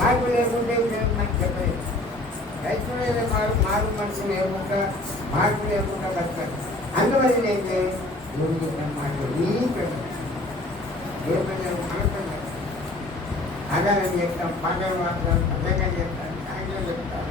మార్పు లేకుంటే మనకు చెప్పలేదు. రైతులు మారు మనసు లేకుండా మార్పు లేకుండా బతకాలి. అందువల్ల అయితే దేవుడు చెప్పిన మాటలు ఈ ప్రజలు ఏ ప్రజలు మన ప్రజలు ఆధారం చేస్తాం, పాటలు మాట్లాడతాం, పద్ధంగా చేస్తాం, సాయంత్రం చెప్తాం.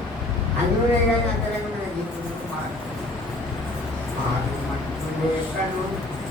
అందులోనే కానీ అంతరంగమైన జీవితంలో మారు మనసు లేకను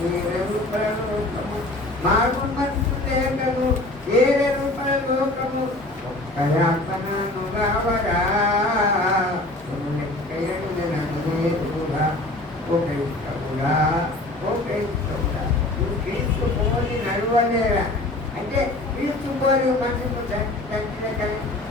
ఏరే రూపలోకము, మారు మనసు లేకను ఏరే రూపలోకము, ఒక్కయాత్మను రావరా నువ్వు క్రీస్తుపోని నడవలేరా అంటే క్రీస్తుపోని మనుషులు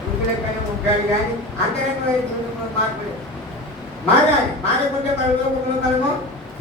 రుచులకన్నా ఉంటాడు కానీ అంతరంగమైన జీవితంలో మార్పులు మారాలి. మారకుంటే మన లోకంలో మనము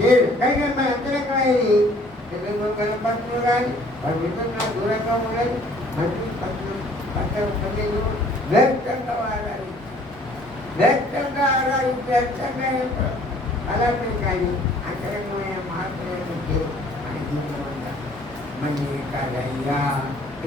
లేదు. కానీ మన అంతరంగమైనది పత్రులు కానీ వారి విధంగా దూరంగా ఉండాలి. మంచి పత్రులు వ్యక్తంగా వాడాలి, వ్యక్తంగా ఆడాలి, వ్యక్తంగా అలాగే కానీ అంతరంగమైన మార్పులు మన జీవితంలో ఉండాలి. మళ్ళీ కదయ్యా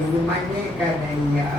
ఇది మళ్ళీ కదయ్యా,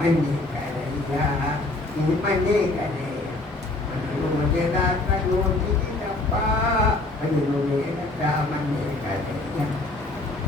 మళ్ళీ కదయ్యా ఇది మళ్ళీ కదయ్యా, మనలోకి తప్ప మళ్ళీ కదయ్యా.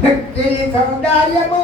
వ్యక్తిని సౌందర్యము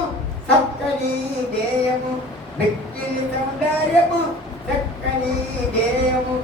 చక్కని దేయము, వ్యక్తిని సౌందర్యము చక్కని దేయము,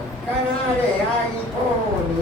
ఒక్కనాడే ఆగిపోని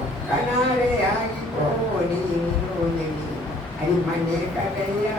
ఒక్కనాడే ఆగిపోని అది మనే కదయ్యా,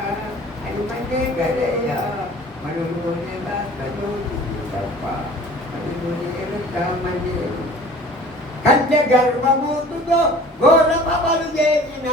అది మనే కదయ్యా, మనలోనే దాంట్లో తప్ప మనలోనే కంట గర్వమూతుతో ఘోర పాపాలు చేసిన,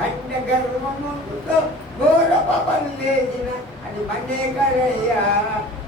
కంట గర్వమూతుతో ఘోర పాపాలు చేసిన అది మనే కదయ్యా,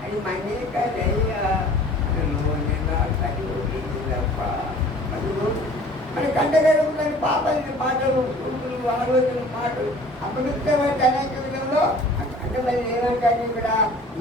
అది మనే కదయ్యా, మనలోనే దాంట్లో తప్ప మన కంటగరువులని పాపల్ని మాటలు పురుగులు ఆలోచన మాటలు అమృతమైన అనేక విధంలో అంటే మరి ఏమంటాను ఇక్కడ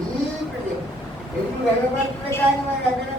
ఈ ప్రజలు ఎదురు వెళ్ళబడుతుంది. కానీ మరి అక్కడ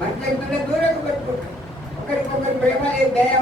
మధ్య దూరంగా పెట్టుకుంటారు. ఒకరికొకరు ప్రేమ లేదు, దయ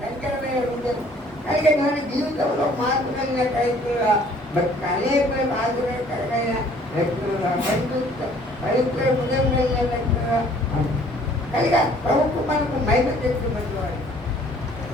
కనికరమైన ఉండదు. అలాగే మన జీవితంలో మార్పు కలిగిన రైతులుగా మరి అనేక ఆధునికమైన వ్యక్తులుగా పవిత్ర హృదయం కలిగిన వ్యక్తులుగా కలిగా ప్రభుత్వం మనకు మహిమ తెచ్చినటువంటి వాడు.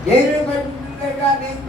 దేవుని పరిస్థితులుగా నేను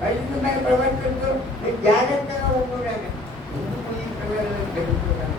పరిస్థితులమైన ప్రవర్తనతో మీరు జాగ్రత్తగా ఉంటున్నాను. ఎందుకు ఈ ప్రజలను పెరుగుతున్నాను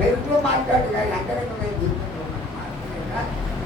బెదురులో మాట్లాడు కానీ అంతరంగమైన జీవితంలో మనం మాట్లాడగా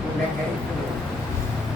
ఉండగలుగుతున్నాం.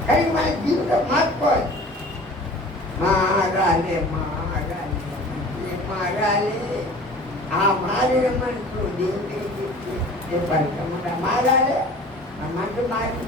కానీ మన జీవితం మార్చుకోవాలి. మారాలి మారాలి మారాలి. ఆ మారిన మనసు దేవుడికి పడకుండా మారాలి. ఆ మనసు మారి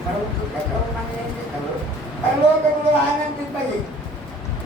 పరలోకంలో ఆనందింపది.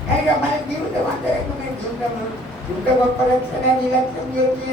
కనుక మన జీవితం అంతరంగమైన జీవితంలో ఇంత గొప్ప లక్షణాన్ని లక్ష్యం చేసి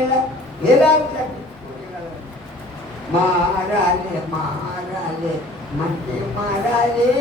ఎలా మారాలి మారాలి మంచి మారాలి.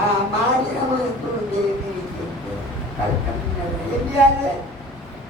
ఆ మారిన మనసు దేవుడికి కష్టం ఏం చేయాలి?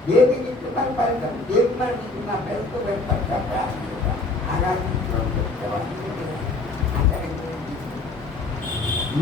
దేవుడికి మన ఫలితం దేవుడు మన పెరుగుతున్న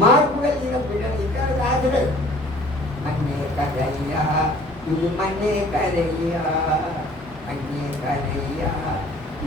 మార్పు కలిగిన బిడ్డలు ఇక్కడ రాజలేదు. మన్నే కదయ్యా ఇది మన్నే కదయ్యా, మన్నే కదయ్యా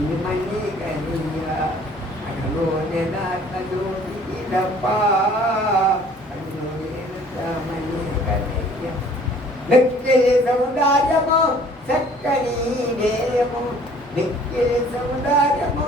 ఇది మన్నే కదయ్యా, మనలోనే దాంట్లోకి తప్ప మన్నే కదయ్యా. వ్యక్తిని సముదాయము చక్కని దేయము, వ్యక్తిని సముదాయము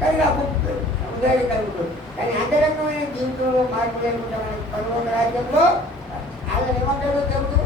కలిగా ముక్తు సముదాయం కలుగుతుంది. కానీ అంతరంగమైన జీవితంలో మార్పు లేకుండా మనకి పర్వత రాజ్యంలో ఆయన ఏమంటారో తెలుగు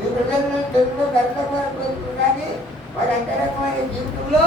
ఈ ప్రజలను తెలుగులో గర్భపడుతుంది. కానీ వారి అంతరంగమైన జీవితంలో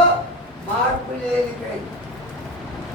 మార్పు లేదు.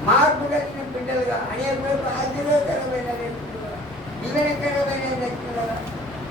మార్పు కలిగిన బిడ్డలుగా అనేక ఆశ్చర్యకరమైన వ్యక్తులుగా జీవనకరమైన వ్యక్తులుగా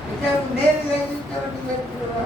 విషయం మేలు కలిగించేటువంటి వ్యక్తులుగా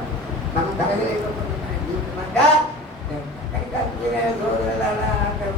మనం తగలేకపోతున్న జీవితం అంతా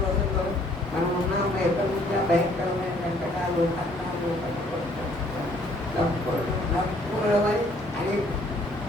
రోజుల్లో మనం ఉన్నాము. ఎక్కడ ఉంటే భయంకరమైన వెంటకాలు అన్నాలు నప్పులని అని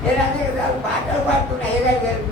నేను అనేక సార్లు పాటలు పాడుతున్నా. ఏదా లేదు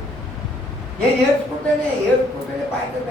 నేను ఏడ్చుకుంటూనే పాటలు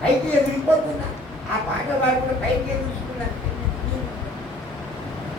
పైకి ఎగిరిపోతున్నా. ఆ పాట పాడుకుంటే పైకి ఎగురుచుకున్నా.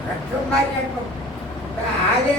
రక్తం మారినట్టు ఆగే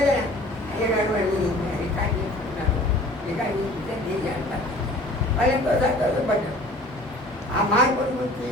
అయ్యగారు వాళ్ళు రికార్డ్ చేసుకున్నారు. రికార్డ్ చేసుకుంటే నేను అంటారు వాళ్ళు ఎంతో సంతోషపడ్డారు. ఆ మార్పుని గురించి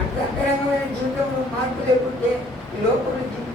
అంటే అంతరంగమైన జీవితంలో మార్పు లేకుంటే ఈ లోపల జీవితంలో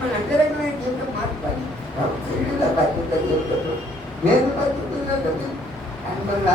మన అంతరంగమైన జీవితం మార్పాలి. బతుకుతా జీవితంలో నేను బతుకుతున్నది అందువల్ల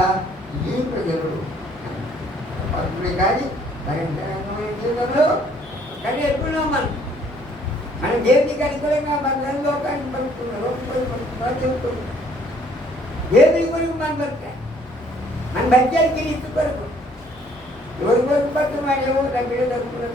ఈ ప్రజలు పద్ధతులు కానీ మరి అంతరంగమైన జీవితంలో కానీ ఎప్పుడున్నాం మనం దేవునికి అనుకూలంగా మన లోకానికి బతుకుతున్నాం. లోపల దేవుడు దేవుని కొరకు మనం బతుకా మన బతికాలి గిరిస్తు కొరకు ఎవరి కొరకు బతుకున్నాడు ఏమో దగ్గర దగ్గర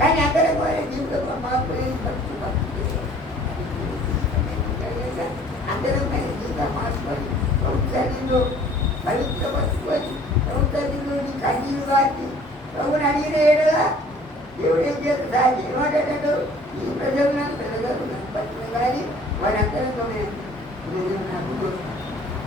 కానీ అక్కడ పోయే జీవితంలో మార్పు అందరమైన జీవితం మార్చుకొని ప్రభుత్వాన్ని పవిత్ర పట్టుకొని ప్రభుత్వాన్ని కన్నీరు కాచి ప్రభుని అడిగిన ఏడుగా దేవుడు ఏం చేస్తాడు ఏమంటాడు ఈ ప్రజలు పట్టిన కానీ వారి అంతరంగమైన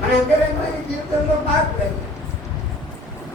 మన అంతరంగమైన జీవితంలో మార్పు లేదు.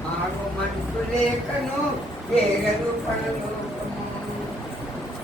మారు మనసు లేఖను వేగలు పడలు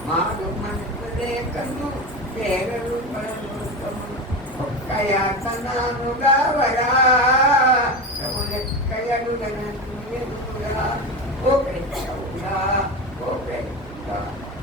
మారు మనసు లేఖను వేగలు పడలు ఒక్క యాతనానుగా వరా లెక్కయడు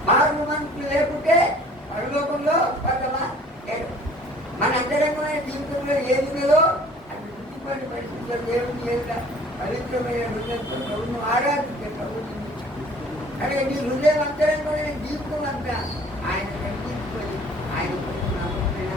మారు మనసు లేకుంటే పరలోకంలో పదమా మన అంతరంగమైన జీవితంలో ఏది లేదో అది గుర్తుపడి పరిస్థితుల్లో దేవుని లేదా పవిత్రమైన హృదయంతో ప్రభుత్వం ఆరాధించే ప్రభుత్వం అలాగే నీ హృదయం అంతరంగమైన జీవితం అంతా ఆయన కనిపించుకొని ఆయన నమ్మకమైన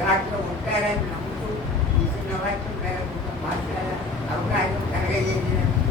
దాంట్లో ఉంటారని నమ్ముతూ ఈ చిన్న వాక్యం మాట్లాడ అవకాశం కలగజేసినందుకు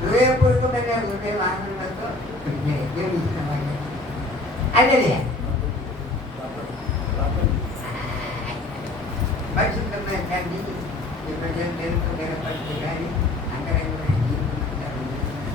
హృదయపూర్వకమైన హృదయం ఆనందంతో దేవుడిస్తున్న వాక్యం అదే పరిశుద్ధమైన తండ్రి ఈ ప్రజలు తెలుసు నిలబడితే కానీ అంతరంగమైన జీవితం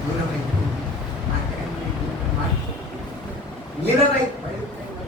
దూరమైపోయింది. అంతరంగమైన జీవితం మార్పు నిలవై పవిత్రంగా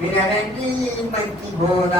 వినడండి మంచి బోధ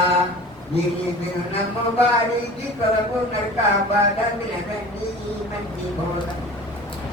మీరు నమ్మవారికి కొరకు నరకాబాధ వినడండి మంచి బోధ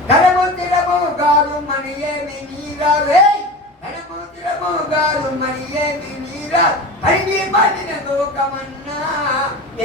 ధనము తిరము కాదు మన ఏమి నీరావే ధనము తిరము కాదు మన ఏమి నీరా పరిగి పడిన లోకమన్నా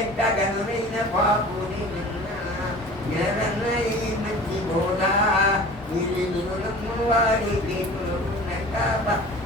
ఎంతగనురైన పాపుని ఈ మంచి బోధ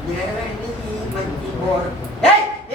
మీరు వారికి మంచి బోధ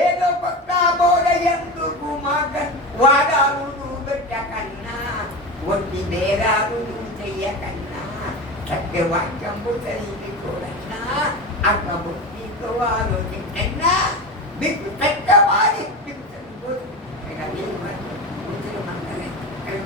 ఏదో కొత్త బోధ ఎందుకు మాక వాడాలు నువ్వు పెట్టకన్నా ఒట్టి బేరాలు నువ్వు చెయ్యకన్నా సత్యవాక్యంబు చదివి చూడన్నా అక్క బుద్ధితో ఆలోచించన్నా మీకు పెద్దవారి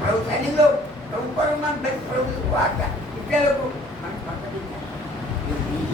ప్రభుత్వంలో ప్రభుత్వం మన ప్రభు వాట పిల్లలకు మన పక్కన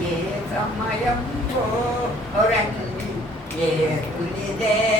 ఏ సమయంలో రండి ఏ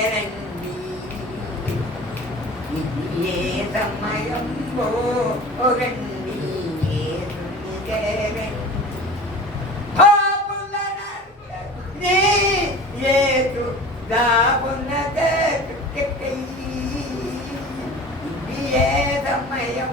రండి ఏ సమయంలో రండి ఏదు దాపున్నదే ఏ సమయం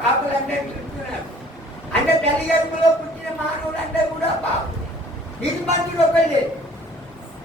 పాపులందరూ చూస్తున్నారు. అంటే తల్లిగర్భంలో పుట్టిన మానవులందరూ కూడా పాపు. నీతి మంత్రులు ఒకళ్ళే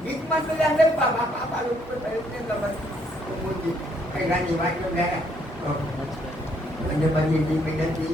నీతి మంత్రులు అందరూ పాపాలు పవిత్రంగా బతుకుంది. కానీ వాక్యం ద్వారా కొంచెం మంది పిల్లలు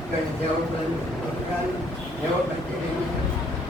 ఇక్కడ దేవతలు దేవపడి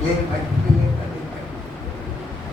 నేను బట్టి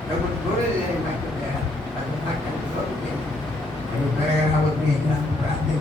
ప్రభుత్వం చూడలేదు వాక్యం ద్వారా అది మాట్లాడుతూ ప్రార్థన